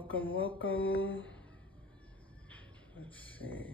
Welcome, welcome. Let's see.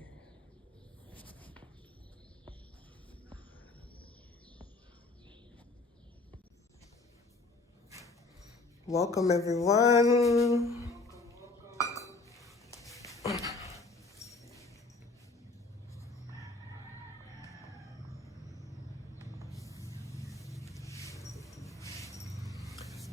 Welcome, everyone.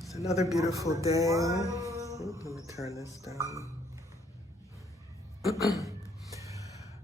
It's another beautiful day. Let me turn this down.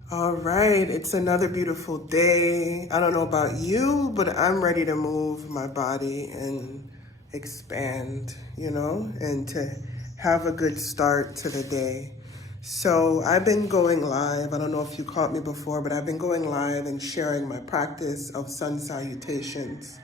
All right, it's another beautiful day. I don't know about you, but I'm ready to move my body and expand, and to have a good start to the day. So I've been going live. I don't know if you caught me before, but I've been going live and sharing my practice of sun salutations.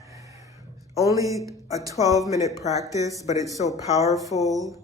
Only a 12-minute practice, but it's so powerful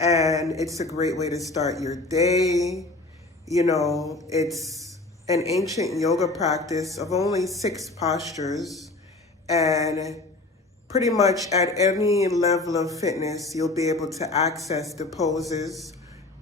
and it's a great way to start your day. It's an ancient yoga practice of only 6 postures, and pretty much at any level of fitness, you'll be able to access the poses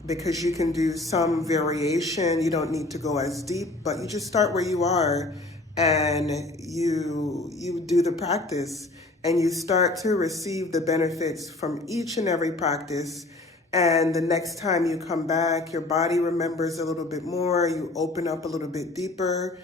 because you can do some variation. You don't need to go as deep, but you just start where you are and you do the practice, and you start to receive the benefits from each and every practice. And the next time you come back, your body remembers a little bit more, you open up a little bit deeper,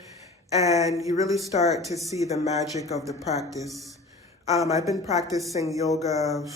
and you really start to see the magic of the practice. I've been practicing yoga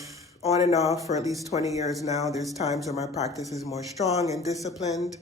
on and off for at least 20 years now. There's times where my practice is more strong and disciplined.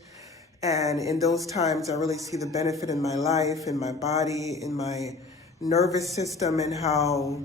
And in those times, I really see the benefit in my life, in my body, in my nervous system, and how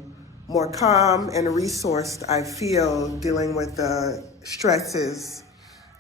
more calm and resourced I feel dealing with the stresses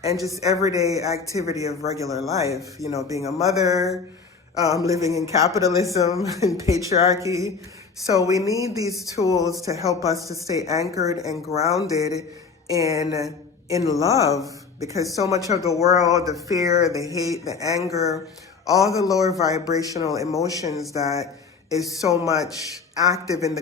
and just everyday activity of regular life. Being a mother, living in capitalism and patriarchy. So we need these tools to help us to stay anchored and grounded in love, because so much of the world, the fear, the hate, the anger, all the lower vibrational emotions that is so much active in the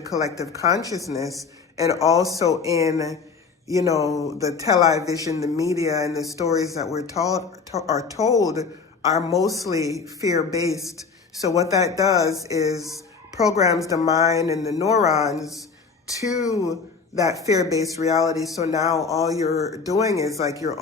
collective consciousness, and also in, the television, the media, and the stories that we're told are mostly fear-based. So what that does is programs the mind and the neurons to that fear-based reality. So now all you're doing is you're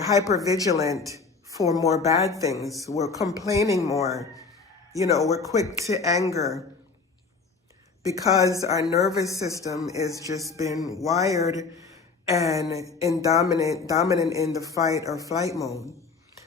hyper-vigilant for more bad things. We're complaining more. We're quick to anger because our nervous system has just been wired and dominant in the fight or flight mode.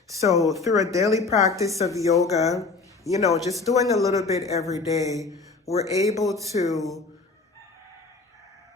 So through a daily practice of yoga, just doing a little bit every day, we're able to,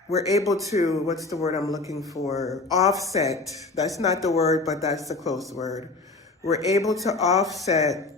what's the word I'm looking for? Offset. That's not the word, but that's the close word. We're able to offset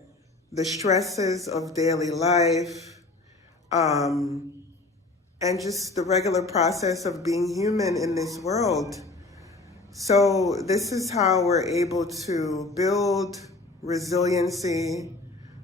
the stresses of daily life, and just the regular process of being human in this world. So this is how we're able to build resiliency,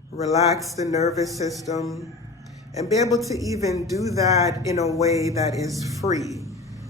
relax the nervous system, and be able to even do that in a way that is free.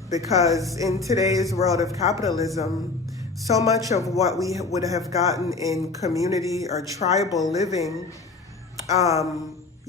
Because in today's world of capitalism, so much of what we would have gotten in community or tribal living,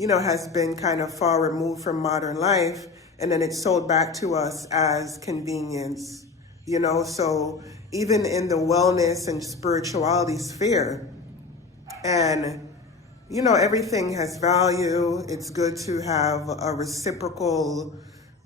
has been kind of far removed from modern life, and then it's sold back to us as convenience. So even in the wellness and spirituality sphere, and everything has value. It's good to have a reciprocal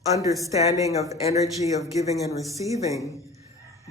understanding of energy of giving and receiving.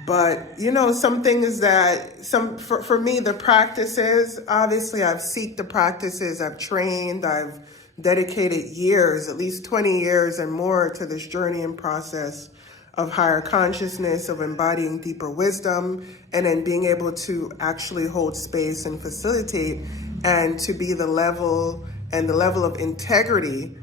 But, some things that, for me, the practices, obviously I've seeked the practices, I've trained, I've dedicated years, at least 20 years and more to this journey and process of higher consciousness, of embodying deeper wisdom, and then being able to actually hold space and facilitate, and to be the level of integrity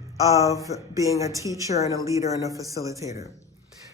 of being a teacher and a leader and a facilitator.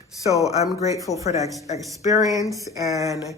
So I'm grateful for that experience, and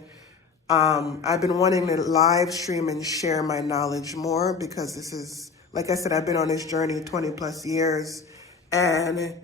I've been wanting to live stream and share my knowledge more, because this is, like I said, I've been on this journey 20 plus years, and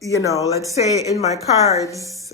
let's say in my cards,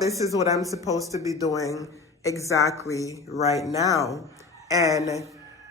this is what I'm supposed to be doing exactly right now. And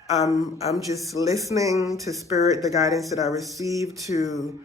I'm just listening to spirit, the guidance that I received to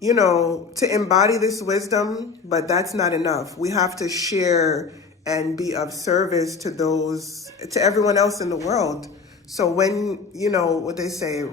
embody this wisdom, but that's not enough. We have to share and be of service to everyone else in the world. So when, what they say,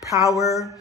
power,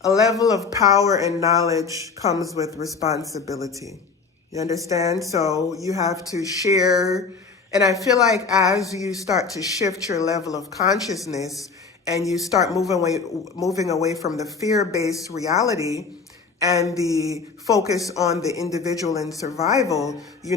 a level of power and knowledge comes with responsibility. You understand? So you have to share. And I feel like as you start to shift your level of consciousness and you start moving away from the fear-based reality and the focus on the individual and survival, you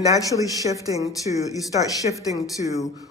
start shifting to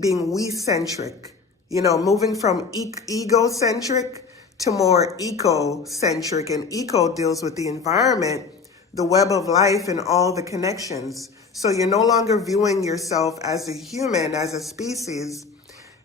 being we-centric, moving from egocentric to more eco-centric. And eco deals with the environment, the web of life, and all the connections. So you're no longer viewing yourself as a human, as a species,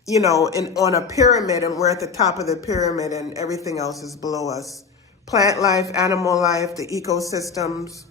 on a pyramid, and we're at the top of the pyramid and everything else is below us. Plant life, animal life, the ecosystems,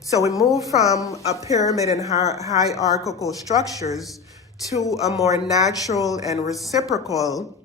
So we move from a pyramid and hierarchical structures to a more natural and reciprocal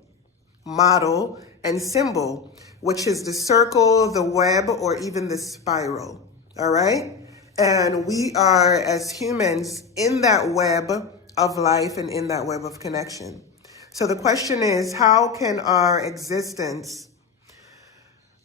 model and symbol, which is the circle, the web, or even the spiral. All right? And we are, as humans, in that web of life and in that web of connection. So the question is, how can our existence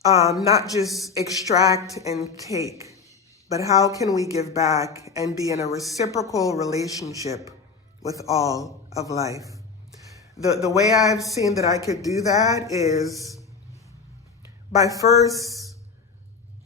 not just extract and take, but how can we give back and be in a reciprocal relationship with all of life? The way I've seen that I could do that is by first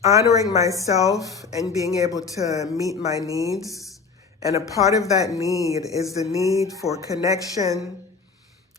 honoring myself and being able to meet my needs. And a part of that need is the need for connection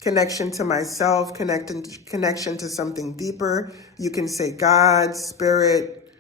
to myself, connection to something deeper. You can say God, spirit,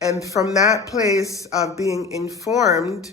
and from that place of being informed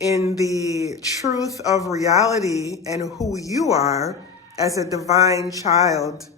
in the truth of reality and who you are as a divine child,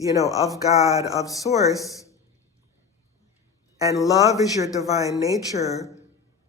of God, of Source, and love is your divine nature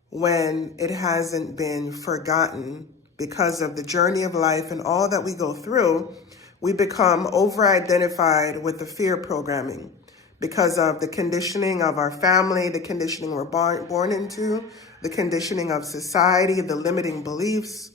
when it hasn't been forgotten because of the journey of life and all that we go through, we become over-identified with the fear programming because of the conditioning of our family, the conditioning we're born into, the conditioning of society, the limiting beliefs,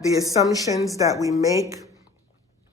the assumptions that we make.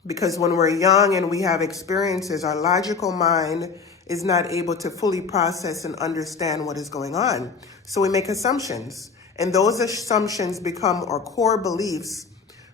Because when we're young and we have experiences, our logical mind is not able to fully process and understand what is going on. So we make assumptions. And those assumptions become our core beliefs,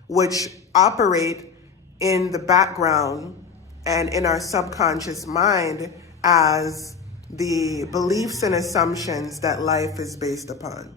which operate in the background and in our subconscious mind as the beliefs and assumptions that life is based upon.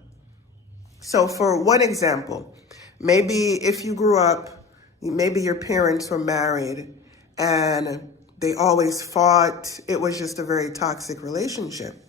So for one example, maybe if you grew up, maybe your parents were married and they always fought. It was just a very toxic relationship.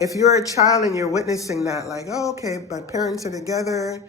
If you're a child and you're witnessing that, like, oh, okay, my parents are together,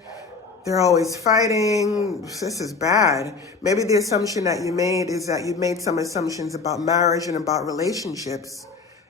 they're always fighting, this is bad. Maybe the assumption that you made is that you made some assumptions about marriage and about relationships.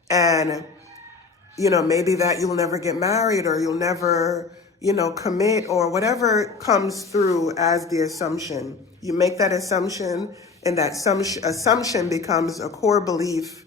And, maybe that you'll never get married or you'll never, commit or whatever comes through as the assumption. You make that assumption and that assumption becomes a core belief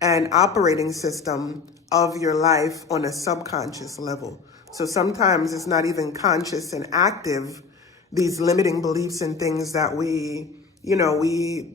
and operating system of your life on a subconscious level. So sometimes it's not even conscious and active, these limiting beliefs and things that we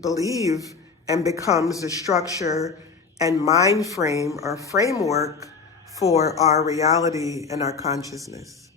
believe, and becomes the structure and mind frame or framework for our reality and our consciousness.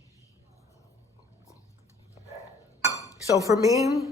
So for me,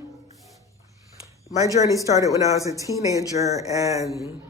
my journey started when I was a teenager and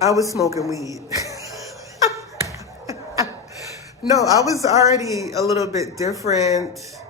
I was smoking weed. No, I was already a little bit different.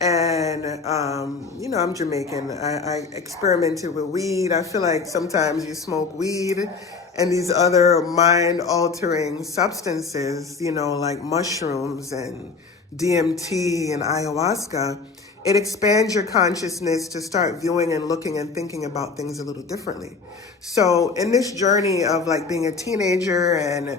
And, I'm Jamaican. I experimented with weed. I feel like sometimes you smoke weed and these other mind-altering substances, like mushrooms and DMT and ayahuasca. It expands your consciousness to start viewing and looking and thinking about things a little differently. So in this journey of like being a teenager and,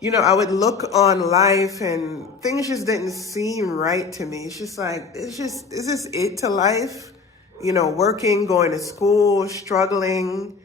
I would look on life and things just didn't seem right to me. It's just like, is this it to life? Working, going to school, struggling.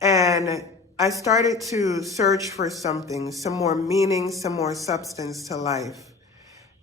And I started to search for something, some more meaning, some more substance to life.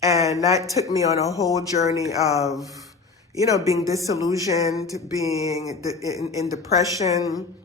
And that took me on a whole journey of, being disillusioned, being in depression,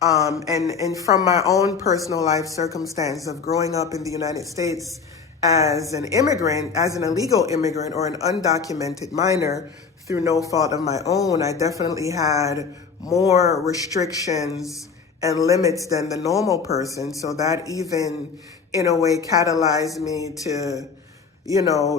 and from my own personal life circumstance of growing up in the United States as an immigrant, as an illegal immigrant or an undocumented minor through no fault of my own, I definitely had more restrictions and limits than the normal person. So that even in a way catalyzed me to,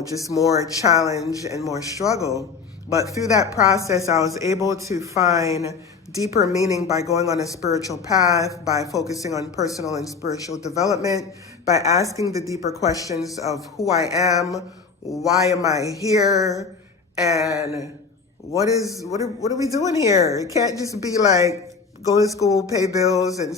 just more challenge and more struggle. But through that process, I was able to find deeper meaning by going on a spiritual path, by focusing on personal and spiritual development, by asking the deeper questions of who I am, why am I here, and what are we doing here? It can't just be like go to school, pay bills, and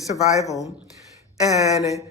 survival. And,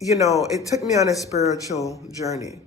it took me on a spiritual journey.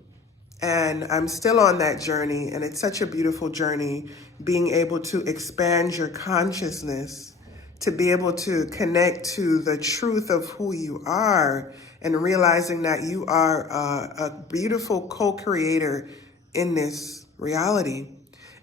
And I'm still on that journey, and it's such a beautiful journey, being able to expand your consciousness, to be able to connect to the truth of who you are, and realizing that you are a beautiful co-creator in this reality.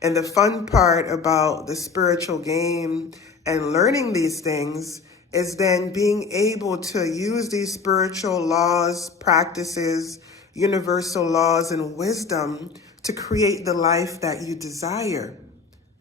And the fun part about the spiritual game and learning these things is then being able to use these spiritual laws, practices, universal laws, and wisdom to create the life that you desire.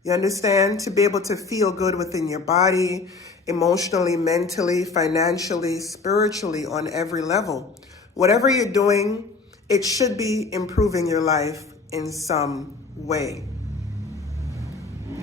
You understand? To be able to feel good within your body, emotionally, mentally, financially, spiritually, on every level. Whatever you're doing, it should be improving your life in some way.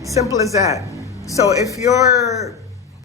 Simple as that. So if you're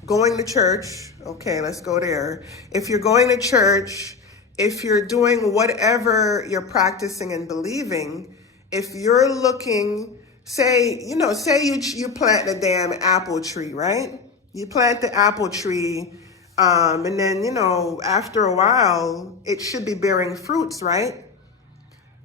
going to church, okay, let's go there. If you're going to church, if you're doing whatever you're practicing and believing, if you're looking, say you plant a damn apple tree, right? You plant the apple tree, and then, after a while, it should be bearing fruits, right?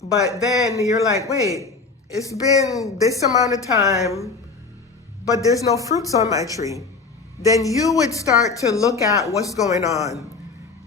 But then you're like, wait, it's been this amount of time, but there's no fruits on my tree. Then you would start to look at what's going on.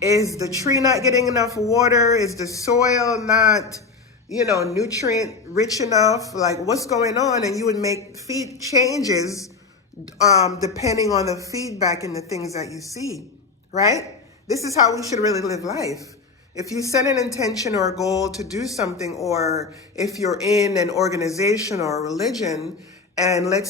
Is the tree not getting enough water? Is the soil not, nutrient rich enough? Like, what's going on? And you would make changes depending on the feedback and the things that you see, right? This is how we should really live life. If you set an intention or a goal to do something, or if you're in an organization or a religion, and let's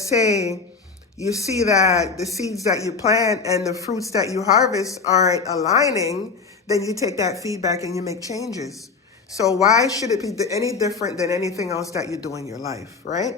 say you see that the seeds that you plant and the fruits that you harvest aren't aligning, then you take that feedback and you make changes. So why should it be any different than anything else that you do in your life, right?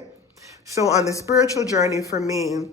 So on the spiritual journey for me,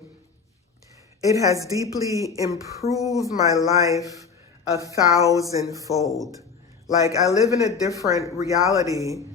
it has deeply improved my life 1,000-fold. Like, I live in a different reality.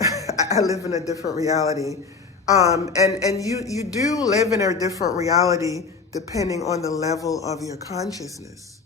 I live in a different reality. And you do live in a different reality depending on the level of your consciousness.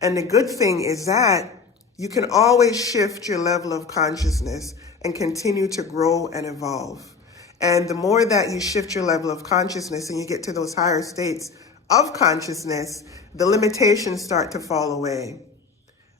And the good thing is that you can always shift your level of consciousness and continue to grow and evolve. And the more that you shift your level of consciousness and you get to those higher states of consciousness, the limitations start to fall away.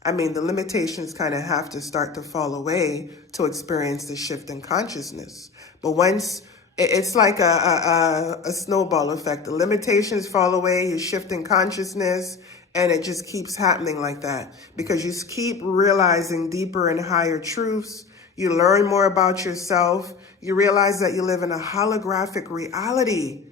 I mean, the limitations kind of have to start to fall away to experience the shift in consciousness. But once it's like a snowball effect. The limitations fall away, you shift in consciousness, and it just keeps happening like that because you keep realizing deeper and higher truths. You learn more about yourself. You realize that you live in a holographic reality,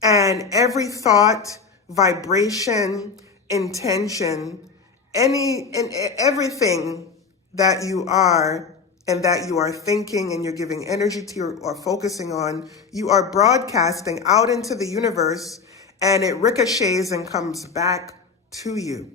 and every thought, vibration, intention, everything that you are and that you are thinking and you're giving energy to or focusing on, you are broadcasting out into the universe, and it ricochets and comes back to you.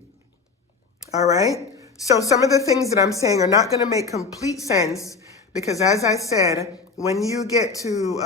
All right? So some of the things that I'm saying are not going to make complete sense, Because as I said, when you get to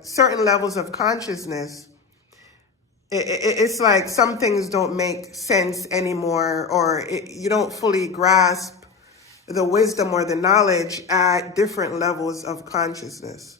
certain levels of consciousness, it's like some things don't make sense anymore, or you don't fully grasp the wisdom or the knowledge at different levels of consciousness.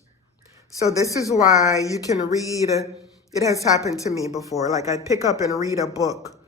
So this is why you can read, it has happened to me before. Like I'd pick up and read a book,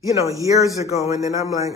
years ago, and then I'm like,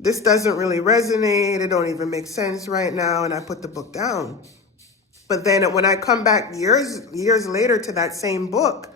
this doesn't really resonate. It don't even make sense right now. And I put the book down. But then when I come back years later to that same book,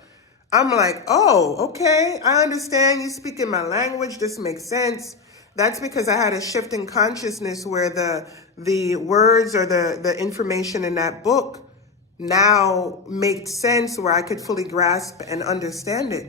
I'm like, oh, okay, I understand you speaking my language. This makes sense. That's because I had a shift in consciousness where the words or the information in that book now made sense, where I could fully grasp and understand it.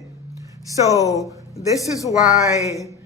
So this is why,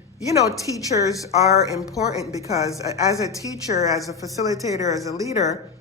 teachers are important, because as a teacher, as a facilitator, as a leader,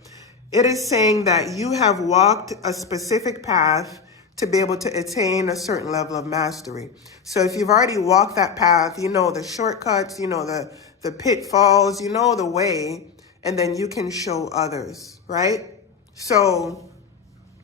it is saying that you have walked a specific path to be able to attain a certain level of mastery. So if you've already walked that path, you know the shortcuts, you know the pitfalls, you know the way, and then you can show others, right? So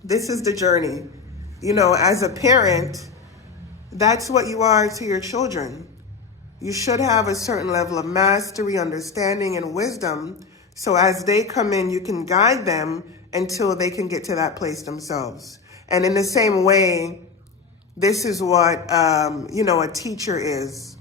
this is the journey. As a parent, that's what you are to your children. You should have a certain level of mastery, understanding, and wisdom. So as they come in, you can guide them until they can get to that place themselves. And in the same way, this is what, a teacher is,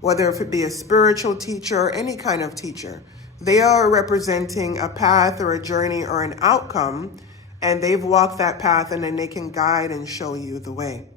whether if it be a spiritual teacher or any kind of teacher. They are representing a path or a journey or an outcome, and they've walked that path, and then they can guide and show you the way.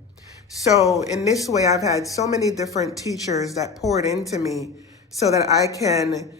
So in this way, I've had so many different teachers that poured into me so that I can,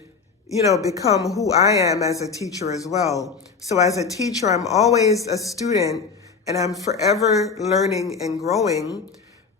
become who I am as a teacher as well. So as a teacher, I'm always a student, and I'm forever learning and growing.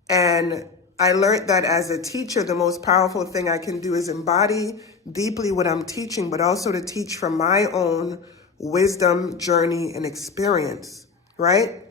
And I learned that as a teacher, the most powerful thing I can do is embody deeply what I'm teaching, but also to teach from my own wisdom, journey, and experience, right?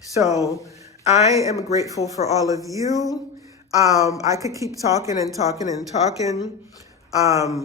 So I am grateful for all of you. I could keep talking and talking and talking. I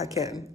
can.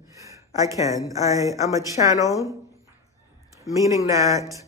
I'm a channel, meaning that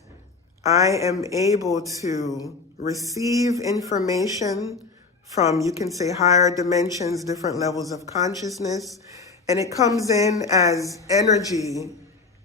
I am able to receive information from, you can say, higher dimensions, different levels of consciousness, and it comes in as energy,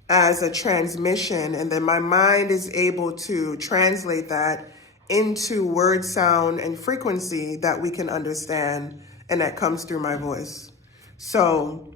as a transmission, and then my mind is able to translate that into word, sound, and frequency that we can understand, and that comes through my voice. So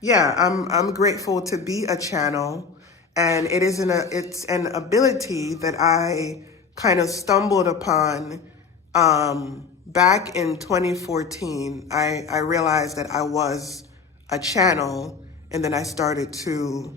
yeah, I'm grateful to be a channel, and it's an ability that I kind of stumbled upon back in 2014. I realized that I was a channel, and then I started to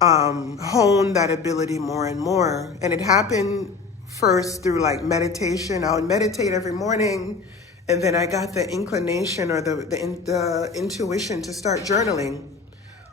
hone that ability more and more. And it happened first through like meditation. I would meditate every morning, and then I got the inclination or the intuition to start journaling.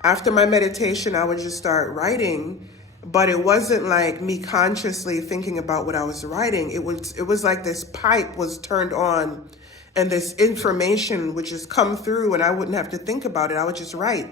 After my meditation, I would just start writing, but it wasn't like me consciously thinking about what I was writing. It was like this pipe was turned on, and this information would just come through, and I wouldn't have to think about it. I would just write.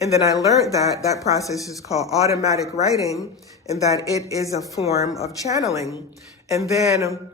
And then I learned that process is called automatic writing, and that it is a form of channeling. And then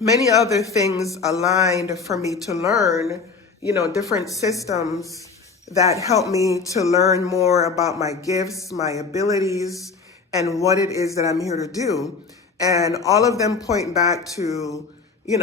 many other things aligned for me to learn, different systems that helped me to learn more about my gifts, my abilities, and what it is that I'm here to do. And all of them point back to,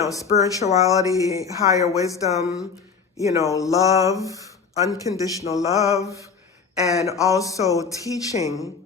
spirituality, higher wisdom, love, unconditional love, and also teaching,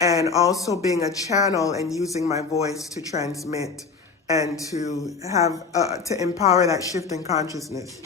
and also being a channel and using my voice to transmit and to have to empower that shift in consciousness.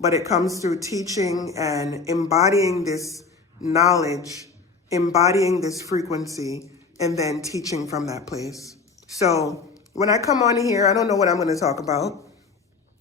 But it comes through teaching and embodying this knowledge, embodying this frequency, and then teaching from that place. So when I come on here, I don't know what I'm going to talk about,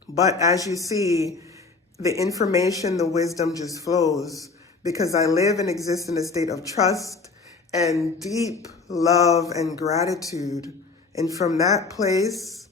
but as you see, the information, the wisdom just flows, because I live and exist in a state of trust and deep love and gratitude. And from that place,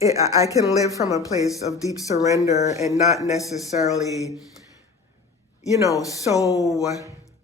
I can live from a place of deep surrender and not necessarily, so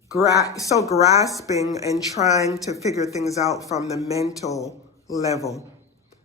grasping and trying to figure things out from the mental level.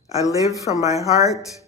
I live from my heart,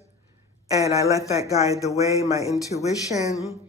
and I let that guide the way, my intuition,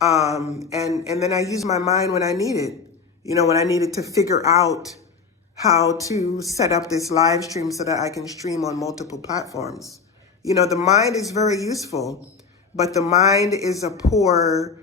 and then I use my mind when I need it. When I needed to figure out how to set up this live stream so that I can stream on multiple platforms. The mind is very useful, but the mind is a poor,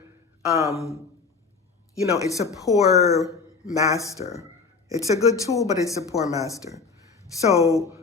it's a poor master. It's a good tool, but it's a poor master. So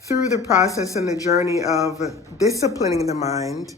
through the process and the journey of disciplining the mind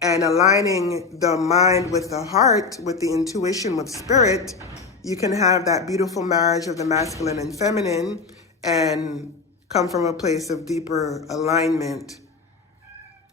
and aligning the mind with the heart, with the intuition, with spirit, you can have that beautiful marriage of the masculine and feminine and come from a place of deeper alignment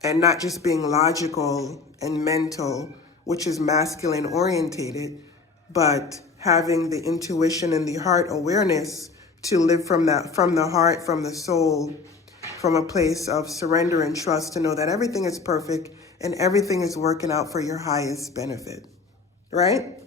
and not just being logical and mental, which is masculine orientated, but having the intuition and the heart awareness to live from the heart, from the soul, from a place of surrender and trust to know that everything is perfect and everything is working out for your highest benefit, right?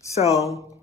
So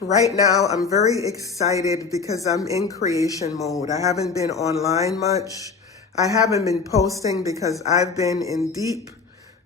right now I'm very excited because I'm in creation mode. I haven't been online much. I haven't been posting because I've been in deep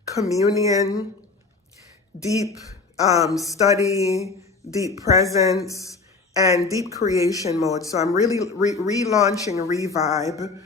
communion, deep study, deep presence, and deep creation mode. So I'm really relaunching Revibe,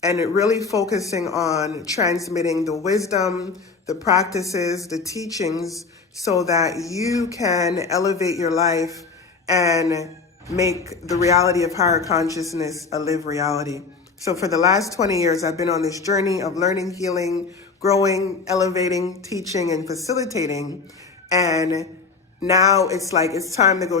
and it really focusing on transmitting the wisdom, the practices, the teachings, so that you can elevate your life and make the reality of higher consciousness a live reality. So for the last 20 years, I've been on this journey of learning, healing, growing, elevating, teaching, and facilitating. And now it's like it's time to go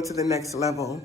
to the next level.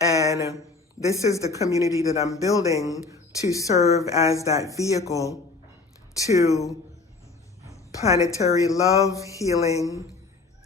And this is the community that I'm building to serve as that vehicle to planetary love, healing,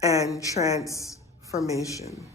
and transformation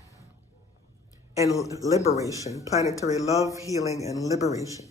and liberation. Planetary love, healing, and liberation.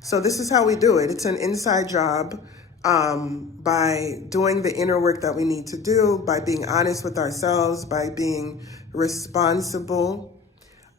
So this is how we do it. It's an inside job, by doing the inner work that we need to do, by being honest with ourselves, by being responsible.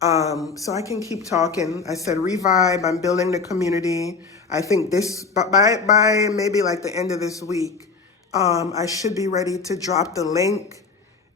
So I can keep talking. I said Revive, I'm building the community. I think by maybe like the end of this week, I should be ready to drop the link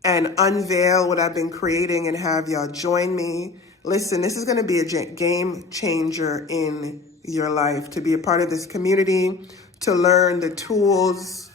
and unveil what I've been creating and have y'all join me. Listen, this is going to be a game changer in your life, to be a part of this community, to learn the tools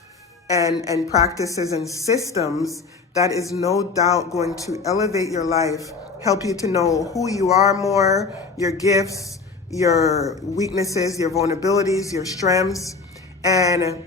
and practices and systems that is no doubt going to elevate your life, help you to know who you are more, your gifts, your weaknesses, your vulnerabilities, your strengths, and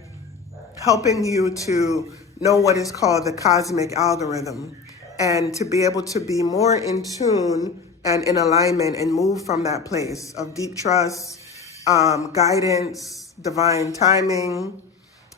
helping you to know what is called the cosmic algorithm, and to be able to be more in tune and in alignment and move from that place of deep trust, guidance, divine timing,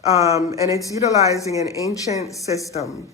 and it's utilizing an ancient system.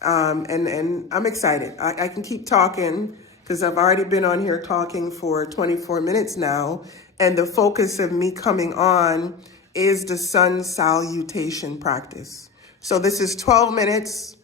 And I'm excited. I can keep talking because I've already been on here talking for 24 minutes now. And the focus of me coming on is the sun salutation practice. So this is 12 minutes.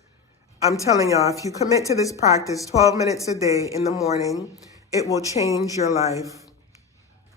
I'm telling y'all, if you commit to this practice 12 minutes a day in the morning, it will change your life.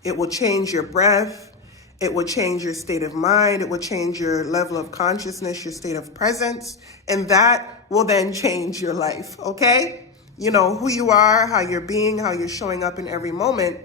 It will change your breath. It will change your state of mind. It will change your level of consciousness, your state of presence. And that will then change your life, okay? You know, who you are, how you're being, how you're showing up in every moment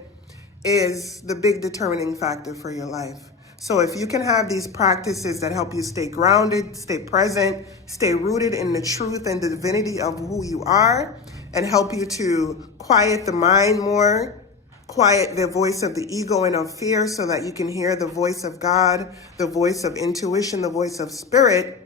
is the big determining factor for your life. So if you can have these practices that help you stay grounded, stay present, stay rooted in the truth and the divinity of who you are, and help you to quiet the mind more, quiet the voice of the ego and of fear so that you can hear the voice of God, the voice of intuition, the voice of spirit,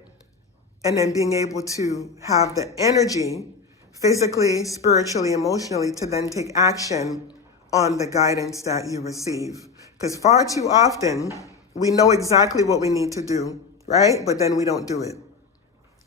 and then being able to have the energy, physically, spiritually, emotionally, to then take action on the guidance that you receive. Because far too often, we know exactly what we need to do, right? But then we don't do it.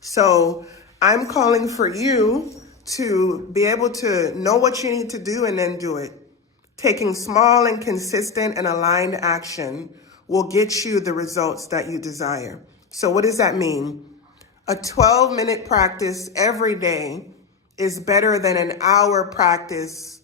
So I'm calling for you to be able to know what you need to do and then do it. Taking small and consistent and aligned action will get you the results that you desire. So what does that mean? A 12-minute practice every day is better than an hour practice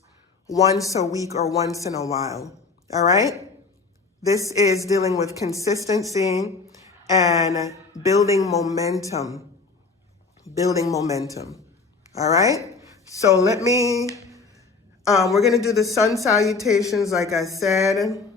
once a week or once in a while. All right? This is dealing with consistency and building momentum. Building momentum. All right? So we're going to do the sun salutations like I said.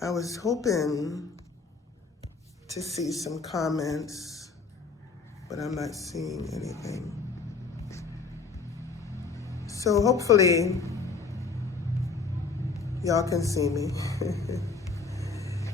I was hoping to see some comments, but I'm not seeing anything. So hopefully y'all can see me.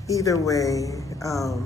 Either way, all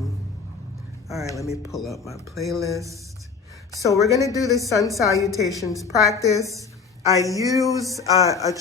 right, let me pull up my playlist. So we're gonna do the sun salutations practice. I use a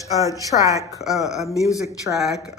music track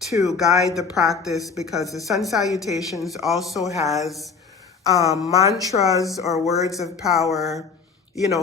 to guide the practice because the sun salutations also has mantras or words of power,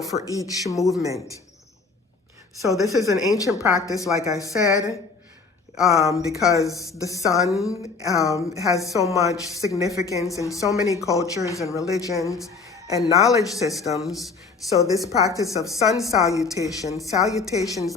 for each movement. So this is an ancient practice, like I said, because the sun has so much significance in so many cultures and religions and knowledge systems. So this practice of sun salutations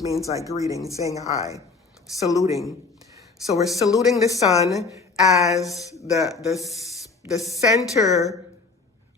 means like greeting, saying hi, saluting. So we're saluting the sun as the center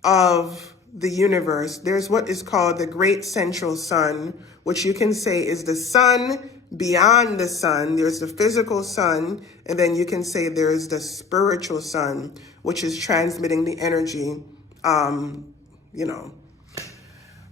of the universe. There's what is called the great central sun, which you can say is the sun beyond the sun. There's the physical sun, and then you can say there's the spiritual sun, which is transmitting the energy,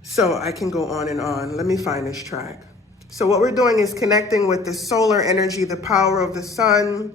So I can go on and on. Let me find this track. So what we're doing is connecting with the solar energy, the power of the sun,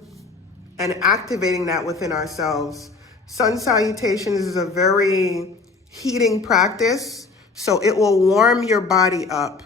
and activating that within ourselves. Sun salutations is a very heating practice, so it will warm your body up.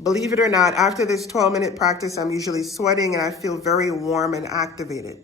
Believe it or not, after this 12-minute practice, I'm usually sweating and I feel very warm and activated.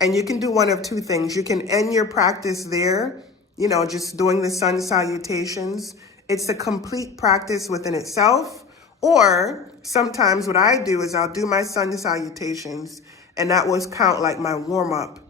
And you can do one of two things. You can end your practice there, just doing the sun salutations. It's a complete practice within itself. Or sometimes what I do is I'll do my sun salutations and that will count like my warm up.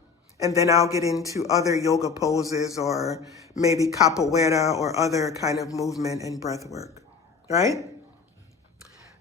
And then I'll get into other yoga poses or maybe capoeira or other kind of movement and breath work, right?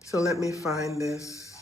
So let me find this.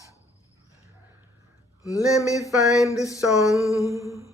Let me find the song.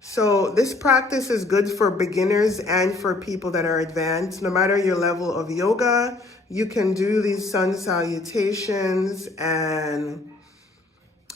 So this practice is good for beginners and for people that are advanced. No matter your level of yoga, you can do these sun salutations and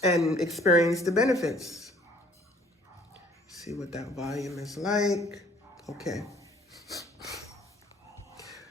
experience the benefits. See what that volume is like. Okay.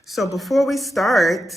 So before we start,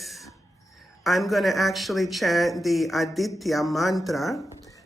I'm going to actually chant the Aditya mantra.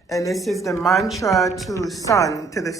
And this is the mantra to the sun, to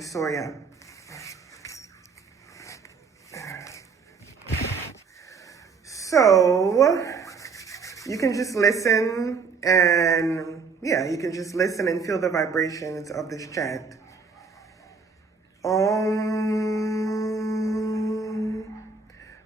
Surya. So you can just listen and feel the vibrations of this chant. Om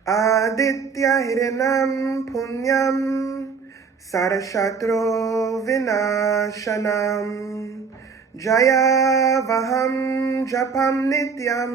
Aditya Hiranam Punyam Sarashatro Vinashanam Jaya Vaham Japam Nityam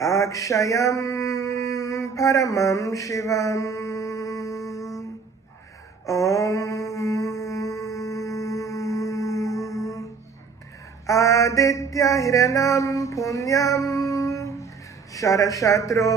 Akshayam Paramam Shivam Om Aditya Hiranam Punyam Sarashatro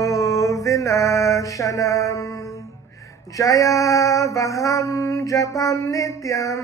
Vinashanam Jaya Vaham Japam Nityam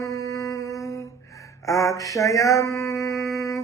Akshayam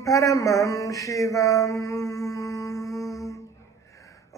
Paramam Shivam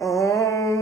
Om.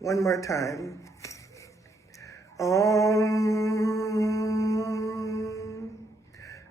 One more time. Om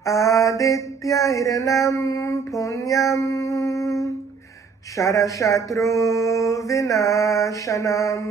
Aditya Hiranam Punyam Sarashatro Vinashanam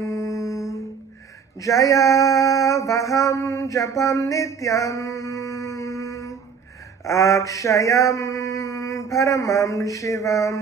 Jaya Vaham Japam Nityam Akshayam Paramam Shivam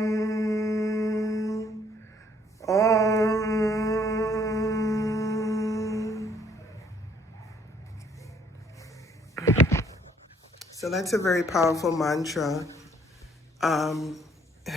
Om. So that's a very powerful mantra.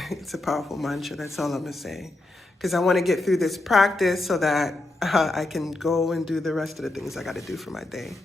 It's a powerful mantra, that's all I'm gonna say. Because I wanna get through this practice so that I can go and do the rest of the things I gotta do for my day.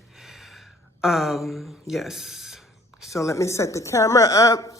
Yes. So let me set the camera up.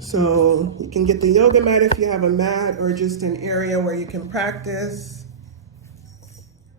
So you can get the yoga mat if you have a mat or just an area where you can practice.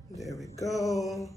There we go.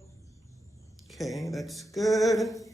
Okay, that's good.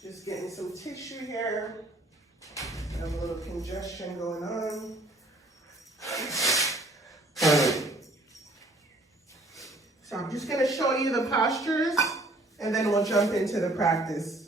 Just getting some tissue here. I have a little congestion going on. So I'm just gonna show you the postures and then we'll jump into the practice.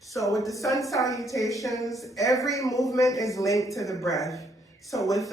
So with the sun salutations, every movement is linked to the breath. So with,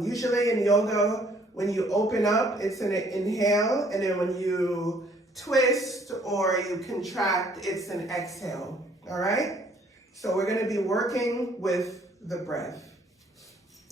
usually in yoga, when you open up, it's an inhale, and then when you twist or you contract, it's an exhale, all right? So we're gonna be working with the breath.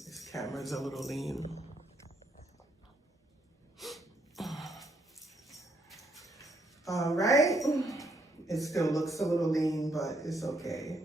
This camera's a little lean. All right, it still looks a little lean, but it's okay.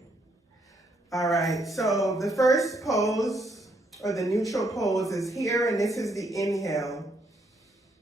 All right, so the first pose, or the neutral pose, is here, and this is the inhale.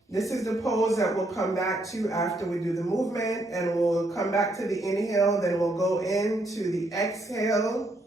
This is the pose that we'll come back to after we do the movement, and we'll come back to the inhale, then we'll go into the exhale,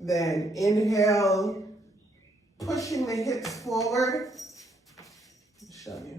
then inhale, pushing the hips forward. I'll show you.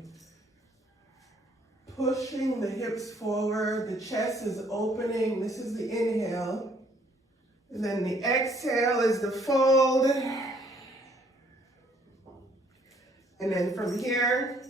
Pushing the hips forward, the chest is opening. This is the inhale. And then the exhale is the fold. And then from here,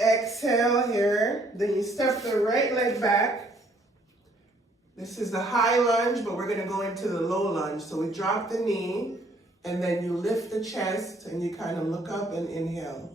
exhale here. Then you step the right leg back. This is the high lunge, but we're gonna go into the low lunge. So we drop the knee, and then you lift the chest, and you kind of look up and inhale.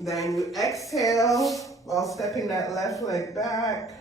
Then you exhale while stepping that left leg back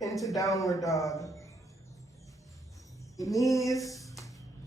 into downward dog. Knees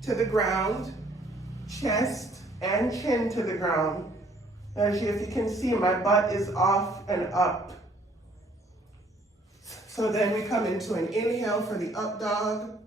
to the ground, chest and chin to the ground. If you can see, my butt is off and up. So then we come into an inhale for the up dog.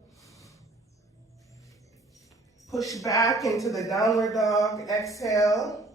Push back into the downward dog, exhale.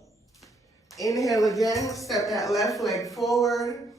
Inhale again, step that left leg forward.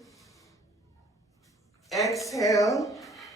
Exhale,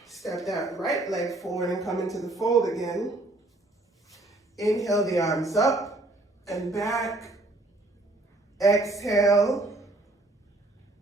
step that right leg forward and come into the fold again. Inhale the arms up and back. Exhale,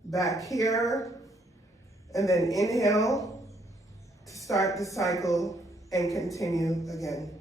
back here. And then inhale to start the cycle and continue again.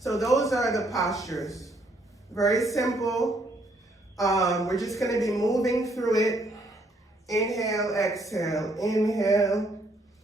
So those are the postures. Very simple. We're just gonna be moving through it. Inhale, exhale, inhale.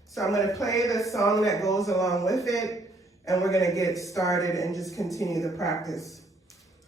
So I'm gonna play the song that goes along with it, and we're gonna get started and just continue the practice.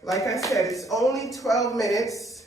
Like I said, it's only 12 minutes.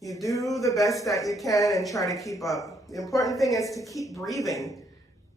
You do the best that you can and try to keep up. The important thing is to keep breathing.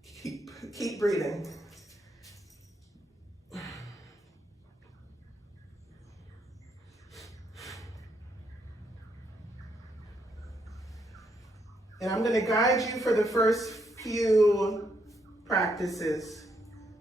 Keep breathing. And I'm gonna guide you for the first few practices,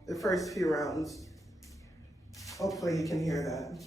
the first few rounds. Hopefully you can hear that.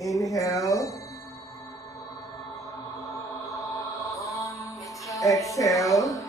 Inhale. Exhale.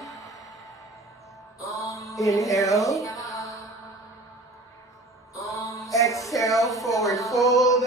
Inhale. Exhale, forward fold.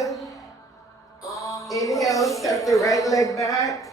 Inhale, step the right leg back.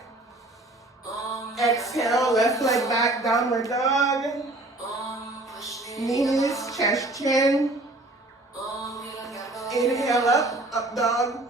Exhale, left leg back, downward dog. Knees, chest, chin. Inhale up dog.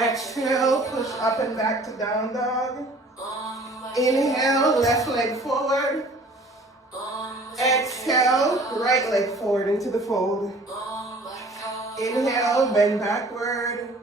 Exhale, push up and back to down dog. Inhale, left leg forward. Exhale, right leg forward into the fold. Inhale, bend backward.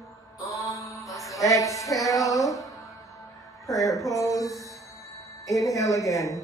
Exhale, prayer pose. Inhale again.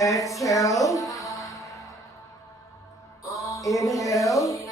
Exhale. Inhale.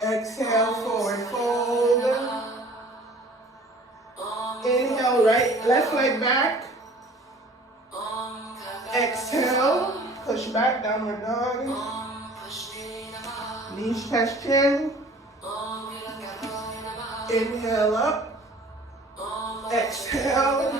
Exhale, forward fold. Inhale, right, left leg back. Exhale, push back, downward dog. Knees, chest, chin. Inhale up. Exhale,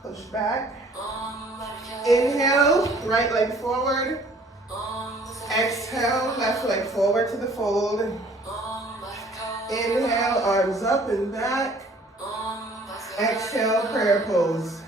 push back. Inhale, right leg forward. Exhale, left leg forward to the fold. Inhale, arms up and back. Exhale, prayer pose.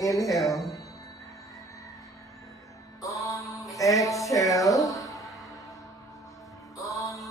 Inhale. Exhale.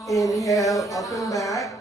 Inhale, up and back.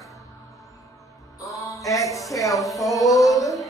Exhale, fold.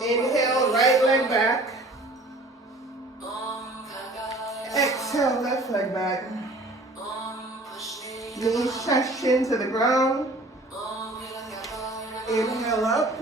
Inhale, right leg back. Exhale, left leg back. Knees, chest, chin to the ground. Inhale up.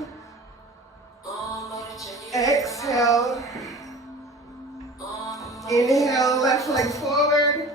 Exhale. Inhale, left leg forward.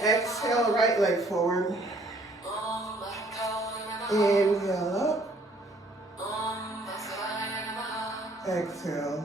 Exhale, right leg forward. Inhale up. Exhale.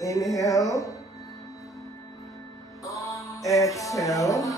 Inhale. Exhale.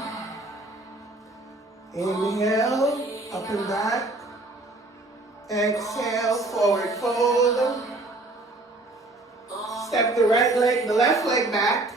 Inhale, up and back. Exhale, forward fold. Step the right leg, the left leg back.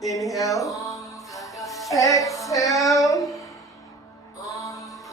Inhale. Exhale.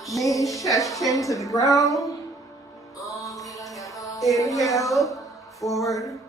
Knees, chest, chin to the ground. Inhale, forward.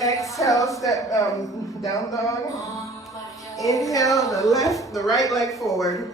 Exhale, step down dog. Inhale, the right leg forward.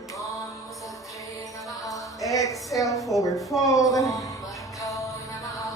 Exhale, forward fold.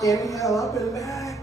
Inhale, up and back.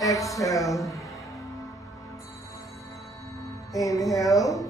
Exhale. Inhale.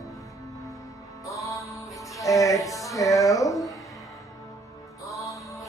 Exhale.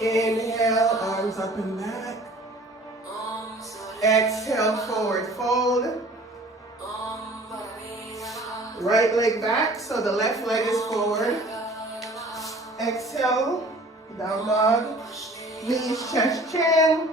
Inhale, arms up and back. Exhale, forward fold. Right leg back, so the left leg is forward. Exhale, down dog. Knees, chest, chin.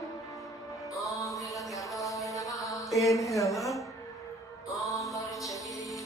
Inhale up.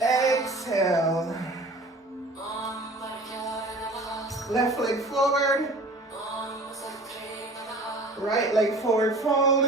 Exhale. Left leg forward. Right leg forward fold.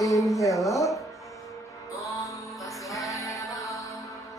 Inhale up.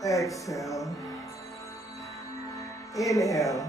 Exhale. Inhale.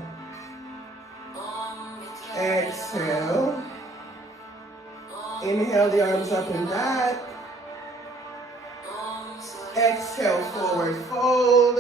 Exhale. Inhale, the arms up and back. Exhale, forward fold.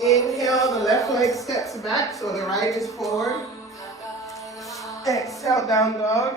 Inhale, the left leg steps back, so the right is forward. Exhale, down dog.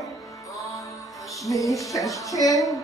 Knees, chest, chin.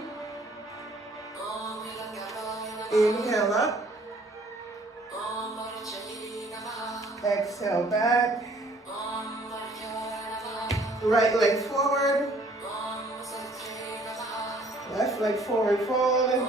Inhale up. Exhale back. Right leg forward. Left leg forward fold.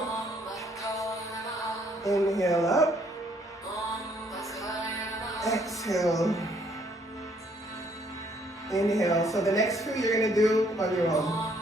Inhale up. Exhale. Inhale. So the next few you're going to do on your own.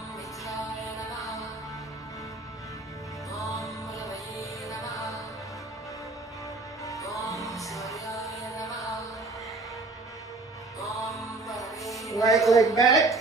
Right leg back.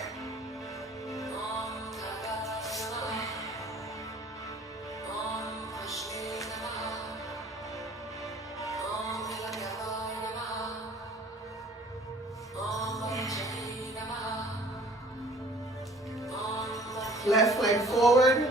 Left leg forward.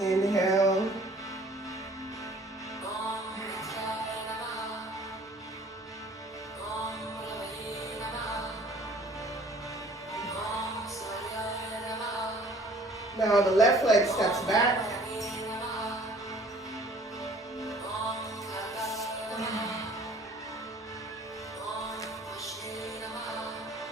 Inhale. Now the left leg steps back.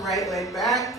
Right leg back.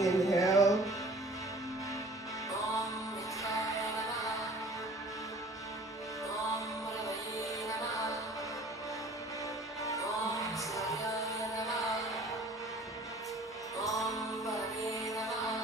Inhale.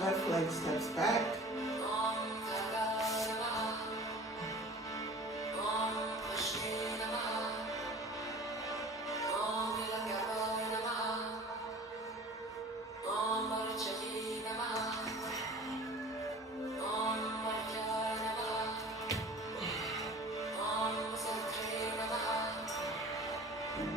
Left leg steps back.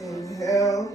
Inhale.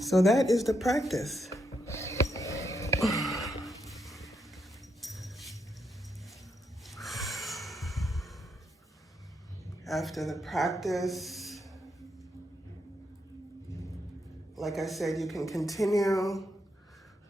So that is the practice. After the practice, like I said, you can continue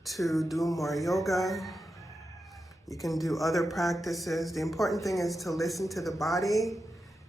to do more yoga. You can do other practices. The important thing is to listen to the body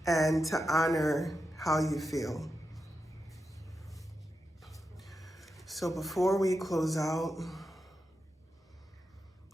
and to honor how you feel. So before we close out,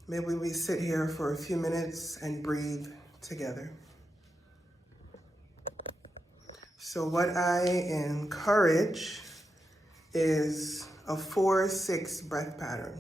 maybe we sit here for a few minutes and breathe together. So what I encourage is a 4-6 breath pattern.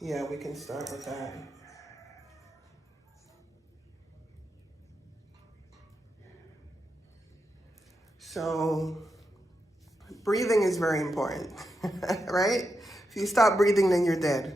Yeah, we can start with that. So breathing is very important, right? If you stop breathing, then you're dead.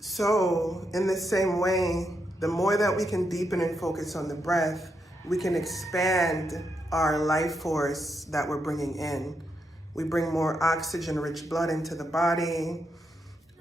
So in the same way, the more that we can deepen and focus on the breath, we can expand our life force that we're bringing in. We bring more oxygen-rich blood into the body,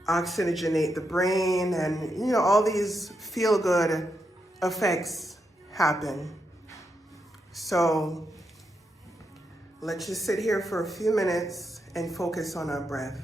oxygenate the brain, and all these feel-good effects happen. So let's just sit here for a few minutes and focus on our breath.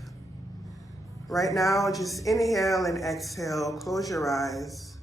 Right now, just inhale and exhale, close your eyes.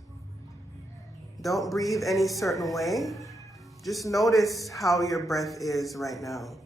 Don't breathe any certain way. Just notice how your breath is right now.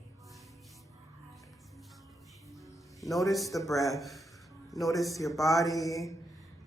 Notice the breath. Notice your body,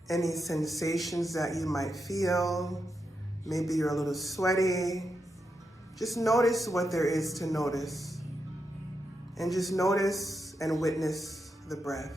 any sensations that you might feel. Maybe you're a little sweaty. Just notice what there is to notice. And just notice and witness the breath.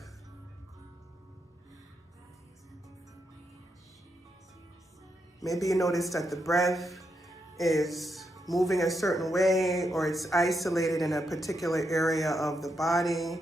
Maybe you notice that the breath is moving a certain way, or it's isolated in a particular area of the body.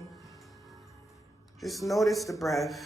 Just notice the breath.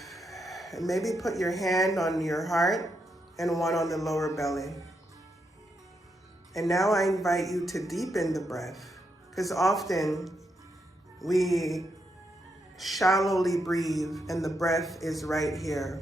And maybe put your hand on your heart and one on the lower belly. And now I invite you to deepen the breath, because often we shallowly breathe and the breath is right here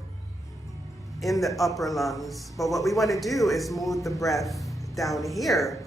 in the upper lungs. But what we want to do is move the breath down here,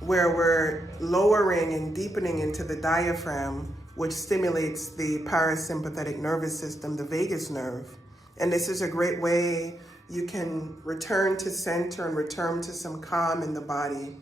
where we're lowering and deepening into the diaphragm, which stimulates the parasympathetic nervous system, the vagus nerve. And this is a great way you can return to center and return to some calm in the body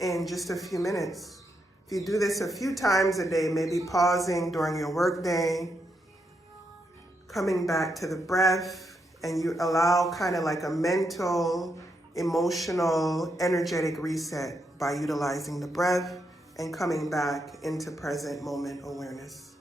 in just a few minutes. If you do this a few times a day, maybe pausing during your workday, coming back to the breath, and you allow kind of like a mental, emotional, energetic reset by utilizing the breath and coming back into present moment awareness.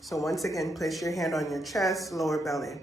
So once again, place your hand on your chest, lower belly.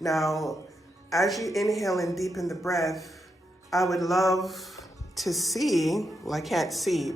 Now, as you inhale and deepen the breath, I would love to see, well, I can't see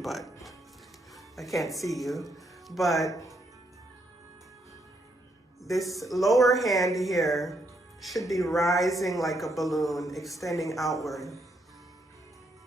you, but this lower hand here should be rising like a balloon, extending outward.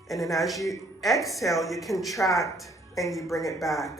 And then as you exhale, you contract and you bring it back.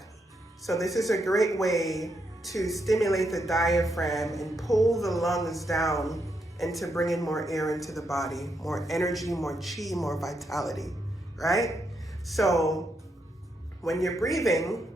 So this is a great way to stimulate the diaphragm and pull the lungs down and to bring in more air into the body, more energy, more chi, more vitality, right? So when you're breathing,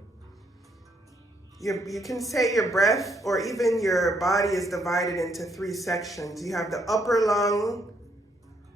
you can say your breath or even your body is divided into three sections. You have the upper lung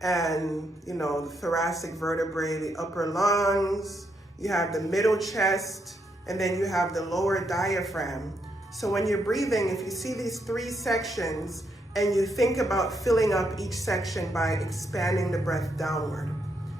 and, the thoracic vertebrae, the upper lungs. You have the middle chest, and then you have the lower diaphragm. So when you're breathing, if you see these three sections and you think about filling up each section by expanding the breath downward.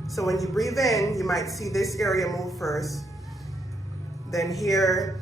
So when you breathe in, you might see this area move first, then here,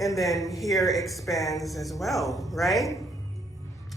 and then here expands as well, right?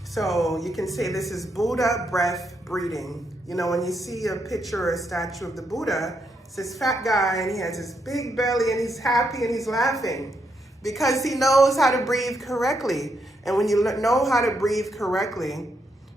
So you can say this is Buddha breath breathing. When you see a picture or a statue of the Buddha, it's this fat guy and he has this big belly and he's happy and he's laughing because he knows how to breathe correctly. And when you know how to breathe correctly,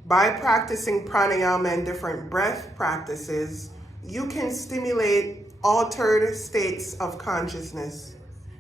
by practicing pranayama and different breath practices, you can stimulate altered states of consciousness.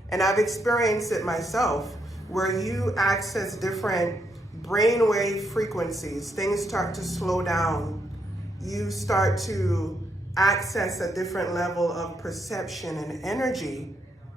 And I've experienced it myself, where you access different brainwave frequencies. Things start to slow down. You start to access a different level of perception and energy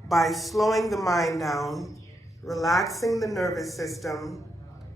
by slowing the mind down, relaxing the nervous system,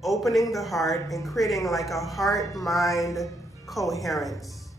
opening the heart, and creating like a heart-mind coherence.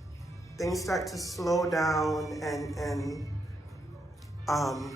Things start to slow down and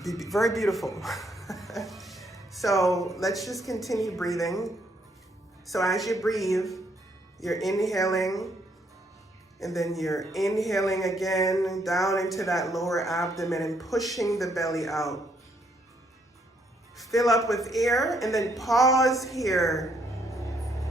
be very beautiful. So let's just continue breathing. So as you breathe, you're inhaling, and then you're inhaling again down into that lower abdomen and pushing the belly out. Fill up with air and then pause here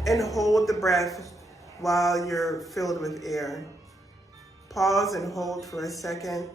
and hold the breath while you're filled with air. Pause and hold for a second.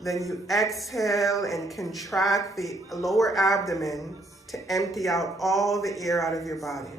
Then you exhale and contract the lower abdomen to empty out all the air out of your body.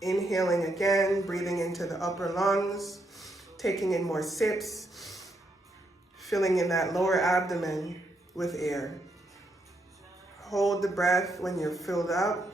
Inhaling again, breathing into the upper lungs, taking in more sips, filling in that lower abdomen with air. Hold the breath when you're filled up,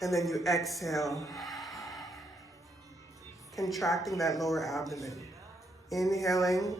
and then you exhale, contracting that lower abdomen. Inhaling.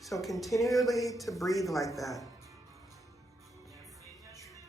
So continually to breathe like that.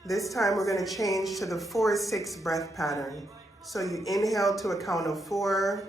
This time we're going to change to the 4-6 breath pattern. So you inhale to a count of 4.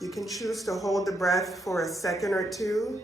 You can choose to hold the breath for a second or two,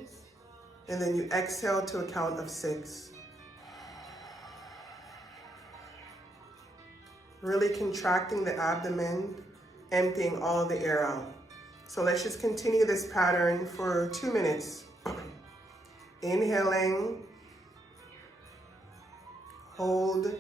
and then you exhale to a count of 6. Really contracting the abdomen, emptying all the air out. So let's just continue this pattern for 2 minutes. Inhaling, hold,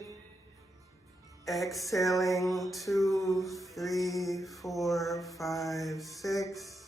exhaling, 2, 3, 4, 5, 6.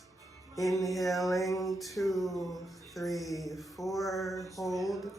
Inhaling, 2, 3, 4, hold.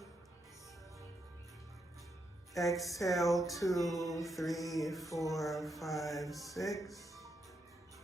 Exhale, 2, 3, 4, 5, 6.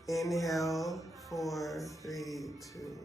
Inhale, 4, 3, 2.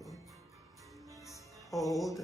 Hold.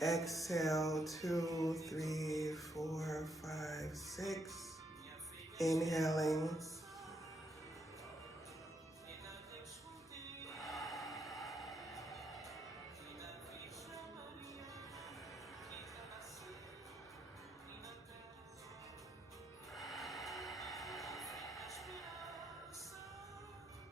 Exhale, 2, 3, 4, 5, 6. Inhaling.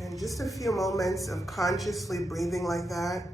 In just a few moments of consciously breathing like that,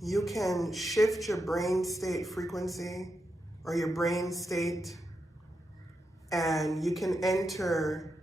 you can shift your brain state frequency or your brain state, and you can enter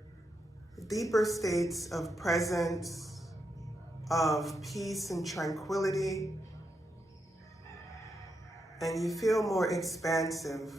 deeper states of presence, of peace and tranquility, and you feel more expansive.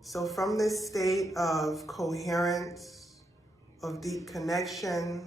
So from this state of coherence, of deep connection,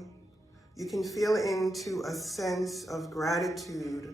you can feel into a sense of gratitude,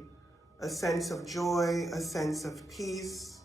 a sense of joy, a sense of peace,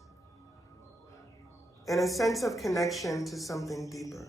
and a sense of connection to something deeper.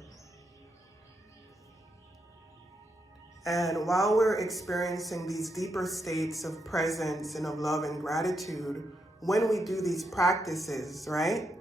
And while we're experiencing these deeper states of presence and of love and gratitude, when we do these practices, right?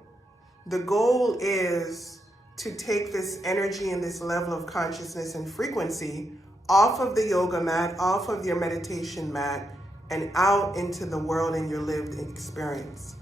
The goal is to take this energy and this level of consciousness and frequency off of the yoga mat, off of your meditation mat, and out into the world and your lived experience.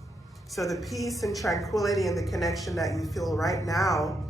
So the peace and tranquility and the connection that you feel right now,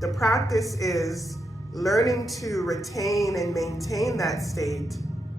the practice is learning to retain and maintain that state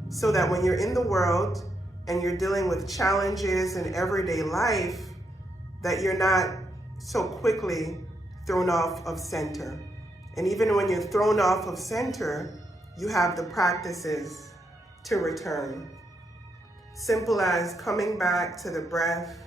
so that when you're in the world and you're dealing with challenges in everyday life, that you're not so quickly thrown off of center. And even when you're thrown off of center, you have the practices to return. Simple as coming back to the breath,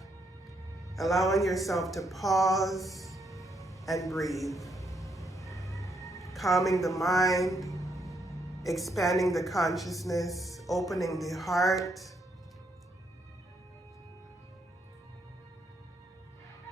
allowing yourself to pause and breathe. Calming the mind, expanding the consciousness, opening the heart.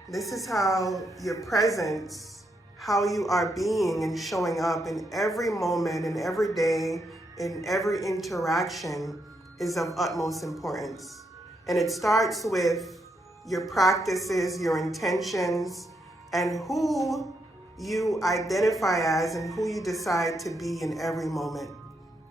This is how your presence, how you are being and showing up in every moment, in every day, in every interaction is of utmost importance. And it starts with your practices, your intentions, and who you identify as and who you decide to be in every moment.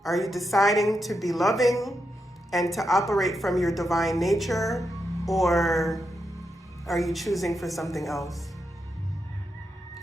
Are you deciding to be loving? and to operate from your divine nature, or are you choosing for something else?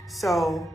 So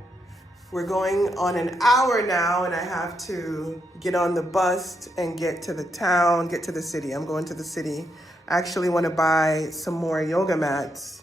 we're going on an hour now, and I have to get on the bus and get to the town, get to the city. I'm going to the city. I actually want to buy some more yoga mats.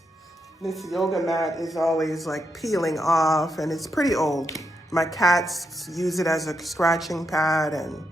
This yoga mat is always like peeling off, and it's pretty old. My cats use it as a scratching pad, and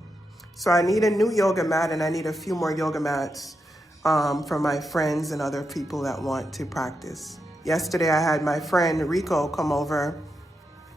so I need a new yoga mat, and I need a few more yoga mats for my friends and other people that want to practice. Yesterday I had my friend Rico come over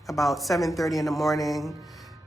about 7:30 in the morning,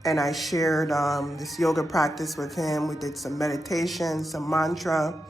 and I shared this yoga practice with him. We did some meditation, some mantra,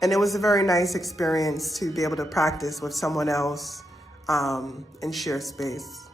and it was a very nice experience to be able to practice with someone else and share space.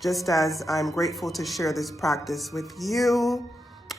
Just as I'm grateful to share this practice with you,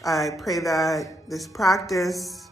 I pray that this practice,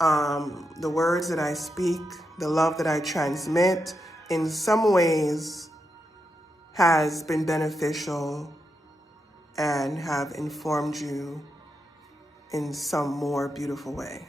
the words that I speak, the love that I transmit, in some ways has been beneficial and have informed you in some more beautiful way.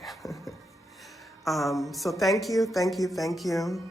So thank you, thank you, thank you.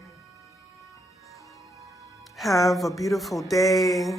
Have a beautiful day.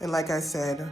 And like I said,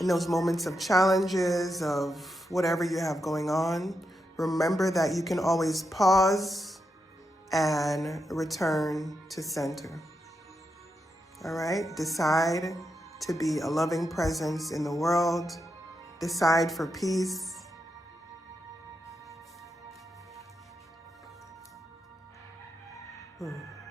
in those moments of challenges, of whatever you have going on, remember that you can always pause and return to center. All right? Decide to be a loving presence in the world. Decide for peace.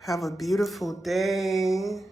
Have a beautiful day.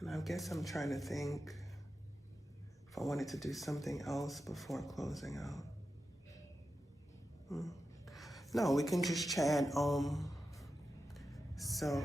And I guess I'm trying to think if I wanted to do something else before closing out. No, we can just chant Om. So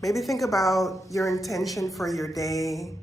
maybe think about your intention for your day,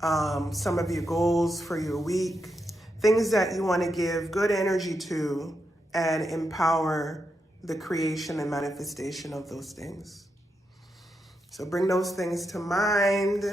some of your goals for your week, things that you want to give good energy to and empower the creation and manifestation of those things. So bring those things to mind,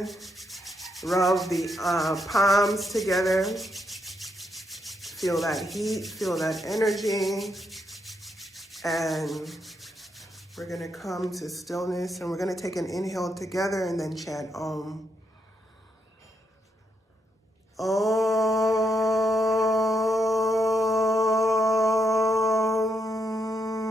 rub the palms together, feel that heat, feel that energy, and we're gonna come to stillness, and we're gonna take an inhale together and then chant Om. Om.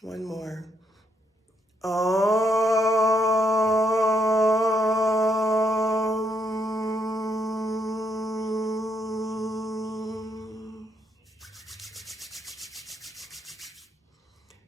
One more.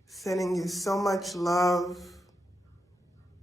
Sending you so much love,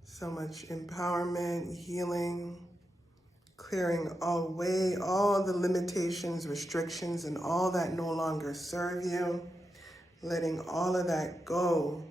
so much empowerment, healing, clearing away all the limitations, restrictions, and all that no longer serve you, letting all of that go,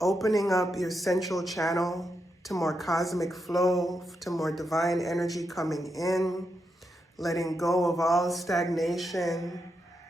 opening up your central channel to more cosmic flow, to more divine energy coming in, letting go of all stagnation,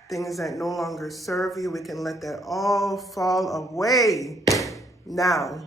things that no longer serve you. We can let that all fall away now.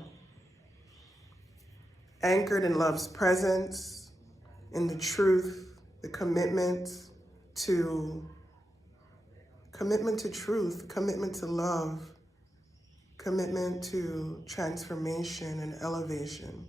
Anchored in love's presence, in the truth, the commitment to truth, commitment to love, commitment to transformation and elevation.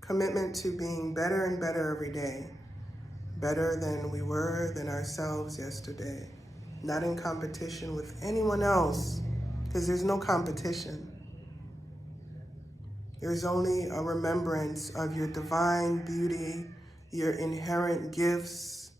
Commitment to being better and better every day, better than we were than ourselves yesterday, not in competition with anyone else, because there's no competition. There's only a remembrance of your divine beauty, your inherent gifts,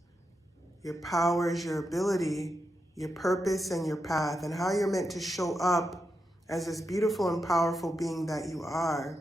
your powers, your ability, your purpose, and your path, and how you're meant to show up as this beautiful and powerful being that you are,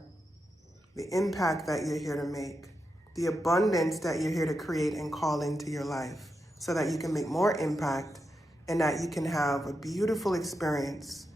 the impact that you're here to make, the abundance that you're here to create and call into your life so that you can make more impact and that you can have a beautiful experience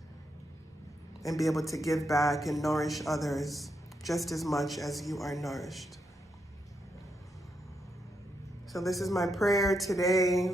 and be able to give back and nourish others just as much as you are nourished. So this is my prayer today.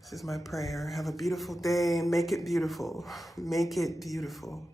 This is my prayer. Have a beautiful day. Make it beautiful. Make it beautiful.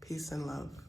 Peace and love.